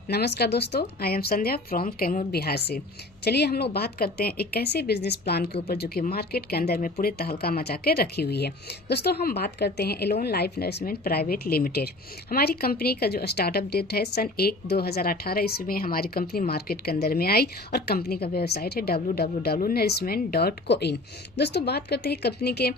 नमस्कार दोस्तों, I am Sandhya from Kaimur Bihar से। चलिए हम लोग बात करते हैं एक ऐसे बिजनेस प्लान के ऊपर जो कि मार्केट के अंदर में पूरे तहलका मचा के रखी हुई है। दोस्तों हम बात करते हैं Elon life investment private limited. हमारी कंपनी का जो स्टार्टअप डेट है सन 1/2018 ईस्वी में हमारी कंपनी मार्केट के अंदर में आई और कंपनी का वेबसाइट है www.investment.coin। दोस्तों बात करते हैं कंपनी के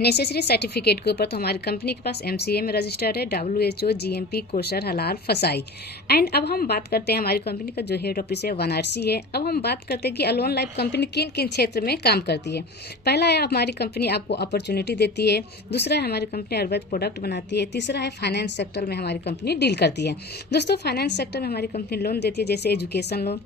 नेसेसरी सर्टिफिकेट के ऊपर, तो हमारी कंपनी के पास MCA में रजिस्टर्ड है, WHO, GMP, कोशर, हलाल, फसाई। एंड अब हम बात करते हैं हमारी कंपनी का जो हेड ऑफिस है वाराणसी है। अब हम बात करते हैं कि एलोन लाइफ कंपनी किन किन क्षेत्र में काम करती है। पहला है हमारी कंपनी आपको अपॉर्चुनिटी देती है, दूसरा है हमारी कंपनी आयुर्वेद प्रोडक्ट बनाती है, तीसरा है फाइनेंस सेक्टर में हमारी कंपनी डील करती है। दोस्तों फाइनेंस सेक्टर में हमारी कंपनी लोन देती है, जैसे education loan,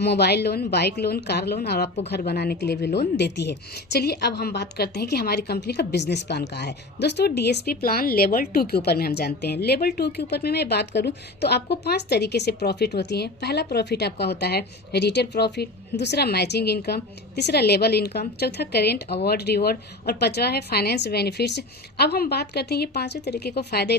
mobile loan, bike loan, car loan और आपको घर बनाने के लिए भी लोन देती है। चलिए अब हम बात करते हैं कि हमारी कंपनी का बिजनेस प्लान क्या है। दोस्तों DSP प्लान लेवल 2 के ऊपर में हम जानते हैं। लेवल 2 के ऊपर में मैं बात करूं तो आपको 5 तरीके से प्रॉफिट होती है। पहला प्रॉफिट आपका होता है रिटेल प्रॉफिट, दूसरा मैचिंग इनकम, तीसरा लेवल इनकम, चौथा करेंट अवार्ड रिवॉर्ड और पांचवा है फाइनेंस बेनिफिट्स। अब हम बात करते हैं ये पांचों तरीके को फायदे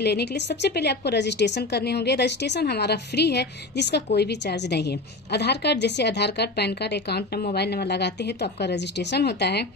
लेने के लिए सबसे पहले आपको रजिस्ट्रेशन करने होंगे। रजिस्ट्रेशन हमारा फ्री है, जिसका कोई भी चार्ज नहीं है। आधार कार्ड, जैसे Aadhaar card, PAN card, account number, mobile number लगाते हैं तो आपका रजिस्ट्रेशन होता है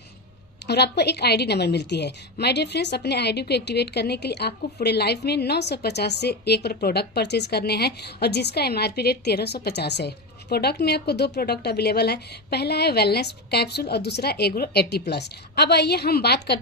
और आपको एक ID नंबर मिलती है। माय डियर फ्रेंड्स, अपने ID को एक्टिवेट करने के लिए आपको पूरे लाइफ में 950 से एक पर प्रोडक्ट परचेज करने हैं और जिसका MRP रेट 1350 है। प्रोडक्ट में आपको 2 प्रोडक्ट अवेलेबल है। पहला है वेलनेस कैप्सूल और दूसरा एग्रो 80+। अब आइए हम बात कर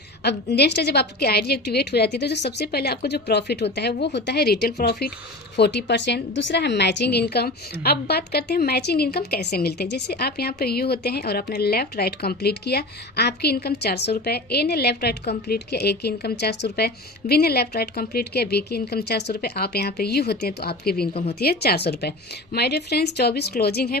अब नेक्स्ट है, जब आपकी ID एक्टिवेट हो जाती है तो जो सबसे पहले आपको जो प्रॉफिट होता है वो होता है रिटेल प्रॉफिट 40%, दूसरा है मैचिंग इनकम। अब बात करते हैं मैचिंग इनकम कैसे मिलते हैं। जैसे आप यहाँ पे यू होते हैं और आपने लेफ्ट राइट कंप्लीट किया, आपकी इनकम 400 रुपये। ए ने लेफ्ट राइट कंप्लीट किया, ए की इनकम 400 रुपये। बी ने लेफ्ट राइट कंप्लीट किया, बी की इनकम 400 रुपये। आप यहाँ पे यू होते हैं तो आपकी भी इनकम होती है 400 रुपये। माय डियर फ्रेंड्स, 24 क्लोजिंग है,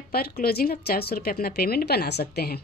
पर क्लोजिंग आप 400 रुपये अपना पेमेंट बना सकते हैं।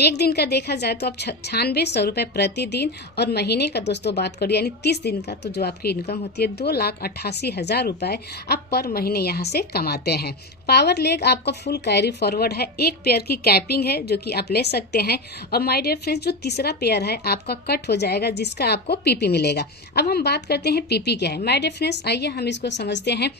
एक दिन का देखा जाए तो आप 9600 रुपये प्रतिदिन, और महीने का दोस्तों बात करो यानी 30 दिन का, तो जो आपकी इनकम होती है 2,88,000 रुपये आप पर महीने यहाँ से कमाते हैं। पावर लेग आपका फुल कैरी फॉरवर्ड है, एक पेयर की कैपिंग है जो कि आप ले सकते हैं। और माय डियर फ्रेंड्स, जो तीसरा पेयर है आपका कट हो जाएगा, जिसका आपको PP मिलेगा। अब हम बात करते हैं PP क्या है। माय डियर फ्रेंड्स, आइए हम इसको समझते हैं।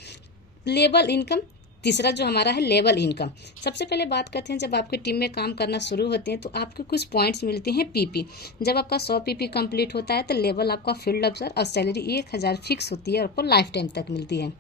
लेवल इनकम, तीसरा जो हमारा है लेवल इनकम। सबसे पहले बात करते हैं, जब आपकी टीम में काम करना शुरू होते हैं तो आपको कुछ पॉइंट्स मिलते हैं PP। जब आपका 100 PP कंप्लीट होता है तो लेवल आपका फील्ड अफसर और सैलरी 1000 फिक्स होती है और आपको लाइफ टाइम तक मिलती है।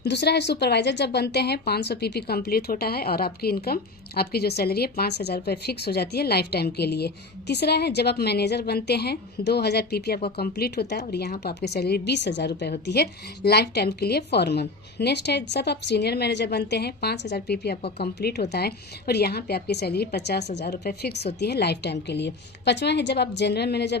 दूसरा है सुपरवाइजर, जब बनते हैं 500 PP कंप्लीट होता है और आपकी इनकम, आपकी जो सैलरी है 5000 रुपये फिक्स हो जाती है लाइफ टाइम के लिए। तीसरा है जब आप मैनेजर बनते हैं 2000 PP आपका कंप्लीट होता है और यहाँ पर आपकी सैलरी 20,000 रुपये होती है लाइफ टाइम के लिए फॉर मंथ। नेक्स्ट है जब आप सीनियर मैनेजर बनते हैं 5000 PP आपका कंप्लीट होता है और यहाँ पे आपकी सैलरी 50,000 रुपये फिक्स होती है लाइफ टाइम के लिए। पाँचवा है जब आप जनरल मैनेजर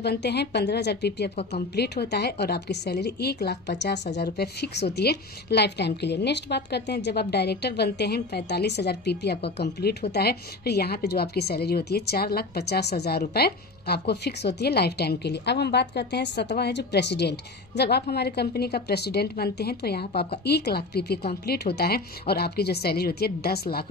बनते हैं 15,000 PP आपका कंप्लीट होता है और आपकी सैलरी 1,50,000 रुपये फिक्स होती है लाइफ टाइम के लिए। नेक्स्ट बात करते हैं, जब आप डायरेक्टर बनते हैं 45,000 PP आपका कंप्लीट होता है और यहाँ पे जो आपकी सैलरी होती है 4,50,000 रुपये आपको फिक्स होती है लाइफ टाइम के लिए। अब हम बात करते हैं, 7वां है जो प्रेसिडेंट। जब आप हमारी कंपनी का प्रेसिडेंट बनते हैं तो यहाँ पर आपका 1,00,000 PP कंप्लीट होता है और आपकी जो सैलरी होती है 10 लाख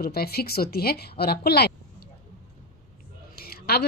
रुपए फिक्स होती है और आपको लाइफ। अब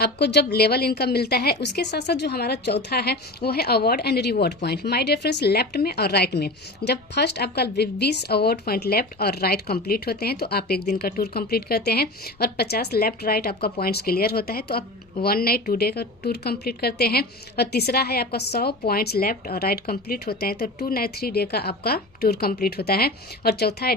आपको जब लेवल इनकम मिलता है उसके साथ साथ जो हमारा चौथा है वो है award and reward point. My dear friends, left में और राइट में जब फर्स्ट आपका 20 अवार्ड पॉइंट लेफ्ट और राइट कंप्लीट होते हैं तो आप एक दिन का टूर कंप्लीट करते हैं और 50 लेफ्ट राइट आपका पॉइंट्स क्लियर होता है तो आप 1 नाइट 2 डे का टूर कंप्लीट करते हैं। और तीसरा है आपका 100 पॉइंट्स लेफ्ट और राइट कंप्लीट होते हैं तो 2 नाइट 3 डे का आपका टूर कंप्लीट होता है। और चौथा है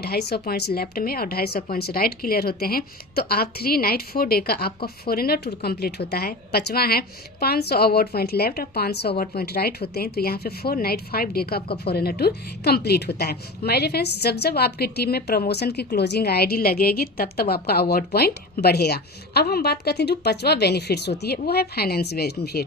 250 पॉइंट्स लेफ्ट में और 250 पॉइंट्स राइट क्लियर होते हैं तो आप 3 नाइट 4 डे का आपका फॉरेनर टूर कंप्लीट होता है। पांचवा है 500 अवार्ड पॉइंट लेफ्ट और 500 अवार्ड पॉइंट राइट होते हैं तो यहाँ पे 4 नाइट 5 डे का आपका फॉरेनर टूर कंप्लीट होता है। माय डियर फ्रेंड्स, जब जब आपकी टीम में प्रमोशन की क्लोजिंग ID लगेगी तब तब आपका अवार्ड पॉइंट बढ़ेगा। अब हम बात करते हैं जो 5वां बेनिफिट्स होती है वो है फाइनेंस बेनिफिट।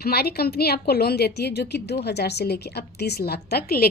हमारी कंपनी आपको लोन देती है जो कि 2000 से लेके अब 30 लाख तक ले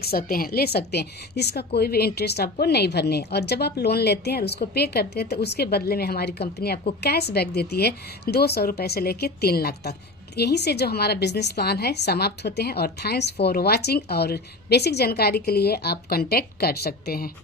सकते हैं जिसका कोई भी इंटरेस्ट आपको नहीं भरने। और जब आप लोन लेते हैं और उसको पे करते हैं तो उसके बदले में हमारी कंपनी आपको कैश बैक देती है 200 रुपये से लेके 3 लाख तक। यहीं से जो हमारा बिजनेस प्लान है समाप्त होते हैं और थैंक्स फॉर वॉचिंग। और बेसिक जानकारी के लिए आप कांटेक्ट कर सकते हैं,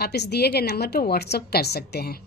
आप इस दिए गए नंबर पर व्हाट्सअप कर सकते हैं।